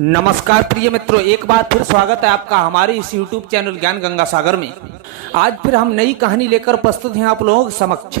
नमस्कार प्रिय मित्रों, एक बार फिर स्वागत है आपका हमारे इस YouTube चैनल ज्ञान गंगा सागर में। आज फिर हम नई कहानी लेकर प्रस्तुत हैं आप लोगों के समक्ष।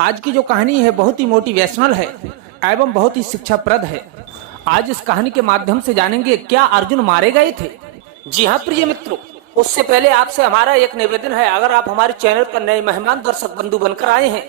आज की जो कहानी है बहुत ही मोटिवेशनल है एवं बहुत ही शिक्षाप्रद है। आज इस कहानी के माध्यम से जानेंगे क्या अर्जुन मारे गए थे। जी हाँ प्रिय मित्रों, उससे पहले आपसे हमारा एक निवेदन है, अगर आप हमारे चैनल पर नए मेहमान दर्शक बंधु बनकर आए हैं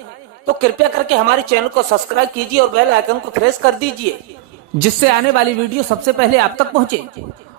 तो कृपया करके हमारे चैनल को सब्सक्राइब कीजिए और बेल आइकन को प्रेस कर दीजिए, जिससे आने वाली वीडियो सबसे पहले आप तक पहुंचे।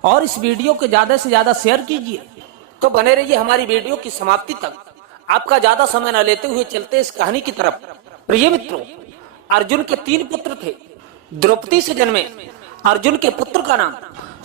और इस वीडियो को ज्यादा से ज्यादा शेयर कीजिए। तो बने रहिए हमारी वीडियो की समाप्ति तक। आपका ज्यादा समय न लेते हुए चलते इस कहानी की तरफ। प्रिय मित्रों, अर्जुन के 3 पुत्र थे। द्रौपदी से जन्मे अर्जुन के पुत्र का नाम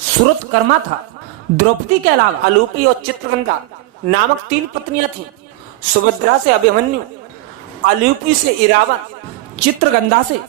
सुरथकर्मा था। द्रौपदी के अलावा अलूपी और चित्रगंगा नामक 3 पत्नियां थीं। सुभद्रा से अभिमन्यु, अलूपी से इरावन, चित्रगंधा से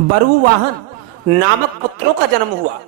बरवुवाहन नामक पुत्रों का जन्म हुआ।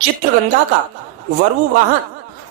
चित्रगंधा का बरवुवाहन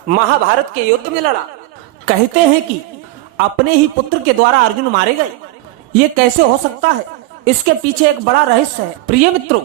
महाभारत के युद्ध में लड़ा। कहते हैं कि अपने ही पुत्र के द्वारा अर्जुन मारे गए। ये कैसे हो सकता है, इसके पीछे एक बड़ा रहस्य है। प्रिय मित्रों,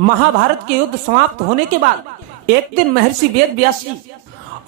महाभारत के युद्ध समाप्त होने के बाद एक दिन महर्षि वेद व्यास जी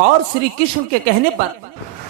और श्री कृष्ण के कहने पर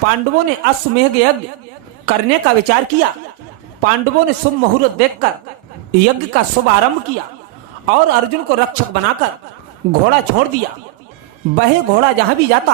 पांडवों ने अश्वमेध यज्ञ करने का विचार किया। पांडवों ने शुभ मुहूर्त देखकर यज्ञ का शुभारंभ किया और अर्जुन को रक्षक बनाकर घोड़ा छोड़ दिया। वह घोड़ा जहां भी जाता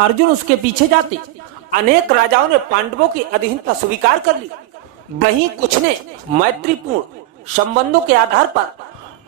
अर्जुन उसके पीछे जाते। अनेक राजाओं ने पांडवों की अधीनता स्वीकार कर ली। वहीं कुछ ने मैत्रीपूर्ण संबंधों के आधार पर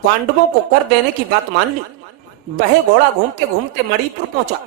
पांडवों को कर देने की बात मान ली। वह घोड़ा घूमते घूमते मणिपुर पहुंचा।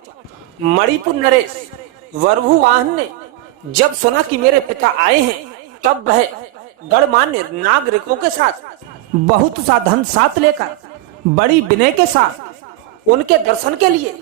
मणिपुर नरेश बरवुवाहन ने जब सुना कि मेरे पिता आए हैं, तब वह गणमान्य नागरिकों के साथ बहुत सा धन साथ लेकर बड़ी विनय के साथ उनके दर्शन के लिए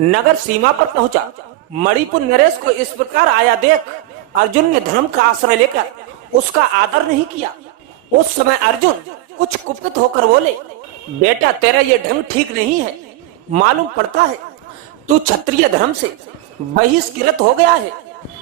नगर सीमा पर पहुंचा। मणिपुर नरेश को इस प्रकार आया देख अर्जुन ने धर्म का आश्रय लेकर उसका आदर नहीं किया। उस समय अर्जुन कुछ कुपित होकर बोले, बेटा तेरा ये ढंग ठीक नहीं है। मालूम पड़ता है तू क्षत्रिय धर्म से बहिष्कृत हो गया है।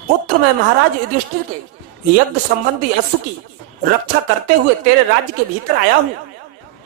पुत्र मैं महाराज युधिष्ठिर के यज्ञ संबंधी अश्व की रक्षा करते हुए तेरे राज्य के भीतर आया हूँ,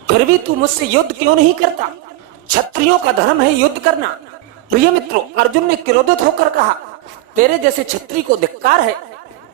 फिर भी तू मुझसे युद्ध क्यों नहीं करता? क्षत्रियों का धर्म है युद्ध करना। प्रिय मित्रों, अर्जुन ने क्रोधित होकर कहा, तेरे जैसे क्षत्रिय को धिक्कार है।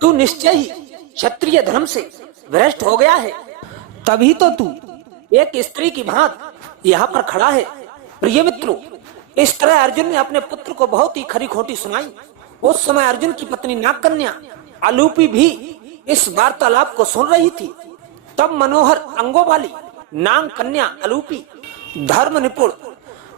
तू निश्चय ही क्षत्रिय धर्म से भ्रष्ट हो गया है, तभी तो तू एक स्त्री की भांति यहाँ पर खड़ा है। प्रिय मित्रों, इस तरह अर्जुन ने अपने पुत्र को बहुत ही खरी खोटी सुनाई। उस समय अर्जुन की पत्नी नागकन्या अलूपी भी इस वार्तालाप को सुन रही थी। तब मनोहर अंगों वाली नाग कन्या अलूपी धर्म निपुण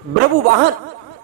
बरवुवाहन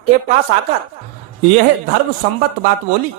के पास आकर यह धर्म संबत बात बोली,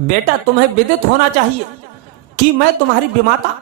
बेटा तुम्हें विदित होना चाहिए कि मैं तुम्हारी विमाता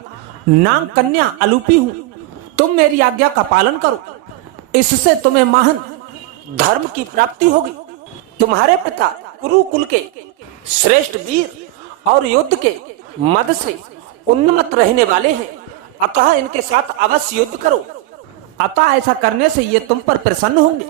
नाग कन्या अलूपी हूँ। तुम मेरी आज्ञा का पालन करो, इससे तुम्हें महान धर्म की प्राप्ति होगी। तुम्हारे पिता कुरुकुल के श्रेष्ठ वीर और युद्ध के मद से उन्नत रहने वाले हैं, अतः इनके साथ अवश्य युद्ध करो। अतः ऐसा करने से ये तुम पर प्रसन्न होंगे।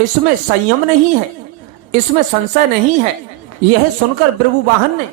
इसमें संयम नहीं है, इसमें संशय नहीं है। यह सुनकर बरवुवाहन ने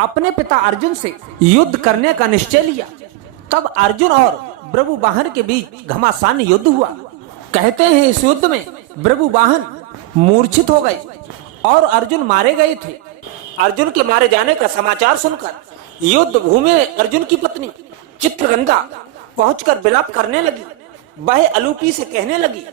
अपने पिता अर्जुन से युद्ध करने का निश्चय लिया। तब अर्जुन और बरवुवाहन के बीच घमासान युद्ध हुआ। कहते हैं इस युद्ध में बरवुवाहन मूर्छित हो गए और अर्जुन मारे गए थे। अर्जुन के मारे जाने का समाचार सुनकर युद्ध भूमि में अर्जुन की पत्नी चित्रगंधा पहुंचकर विलाप करने लगी। वह अलूपी से कहने लगी,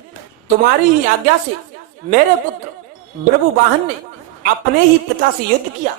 तुम्हारी ही आज्ञा से मेरे पुत्र बरवुवाहन ने अपने ही पिता से युद्ध किया।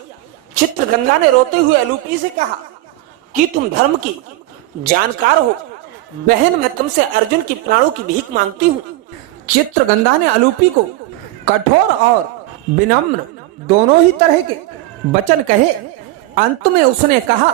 चित्रगंधा ने रोते हुए अलूपी से कहा कि तुम धर्म की जानकार हो, बहन मैं तुमसे अर्जुन की प्राणों की भीख मांगती हूँ। चित्रगंधा ने अलूपी को कठोर और विनम्र दोनों ही तरह के वचन कहे। अंत में उसने कहा,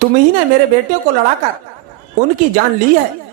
तुम ही ने मेरे बेटे को लड़ाकर उनकी जान ली है।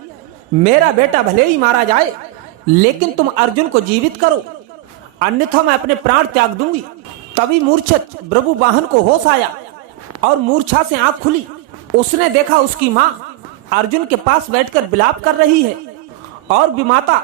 मेरा बेटा भले ही मारा जाए, लेकिन तुम अर्जुन को जीवित करो, अन्यथा मैं अपने प्राण त्याग दूंगी। तभी मूर्छित बरवुवाहन को होश आया और मूर्छा से आंख खुली। उसने देखा उसकी माँ अर्जुन के पास बैठकर विलाप कर रही है और विमाता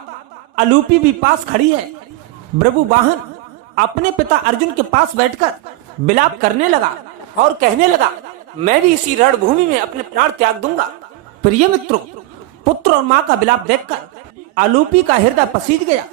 अलूपी भी पास खड़ी है। बरवुवाहन अपने पिता अर्जुन के पास बैठकर विलाप करने लगा और कहने लगा, मैं भी इसी रणभूमि में अपने प्राण त्याग दूंगा। प्रिय मित्रों, पुत्र और माँ का विलाप देखकर अलूपी का हृदय पसीज गया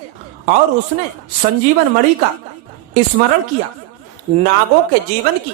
और उसने संजीवन मणि का स्मरण किया। नागों के जीवन की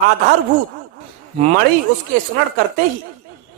आधारभूत मणि उसके स्मरण करते ही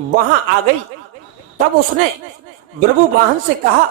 वहां आ गई। तब उसने बृहवाहन से कहा,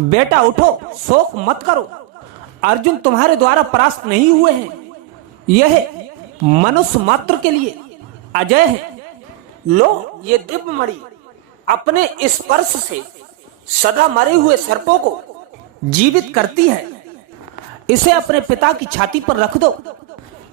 बेटा उठो, शोक मत करो, अर्जुन तुम्हारे द्वारा परास्त नहीं हुए हैं। यह मनुष्य मात्र के लिए अजय है। लो, ये दिव्य मणि अपने स्पर्श से सदा मरे हुए सर्पों को जीवित करती है। इसे अपने पिता की छाती पर रख दो,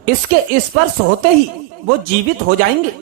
इसके स्पर्श होते ही वो जीवित हो जाएंगे।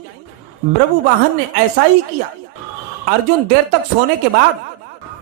बृहवाहन ने ऐसा ही किया। अर्जुन देर तक सोने के बाद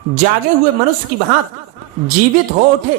जागे हुए मनुष्य की भांति जीवित हो उठे।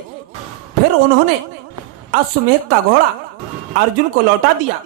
फिर उन्होंने अश्वमेध का घोड़ा अर्जुन को लौटा दिया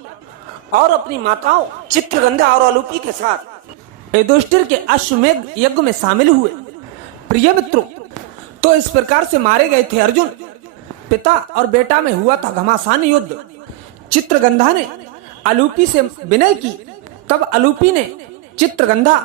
और अपनी माताओं चित्रगंधा और अलूपी के साथ युधिष्ठिर के अश्वमेध यज्ञ में शामिल हुए। प्रिय मित्रों, तो इस प्रकार से मारे गए थे अर्जुन। पिता और बेटा में हुआ था घमासान युद्ध। चित्रगंधा ने अलूपी से विनय की। तब अलूपी ने चित्रगंधा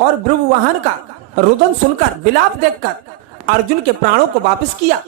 और बृहवाहन का रुदन सुनकर, विलाप देखकर अर्जुन के प्राणों को वापस किया।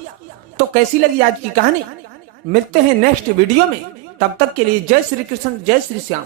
तो कैसी लगी आज की कहानी? मिलते हैं नेक्स्ट वीडियो में। तब तक के लिए जय श्री कृष्ण, जय श्री श्याम।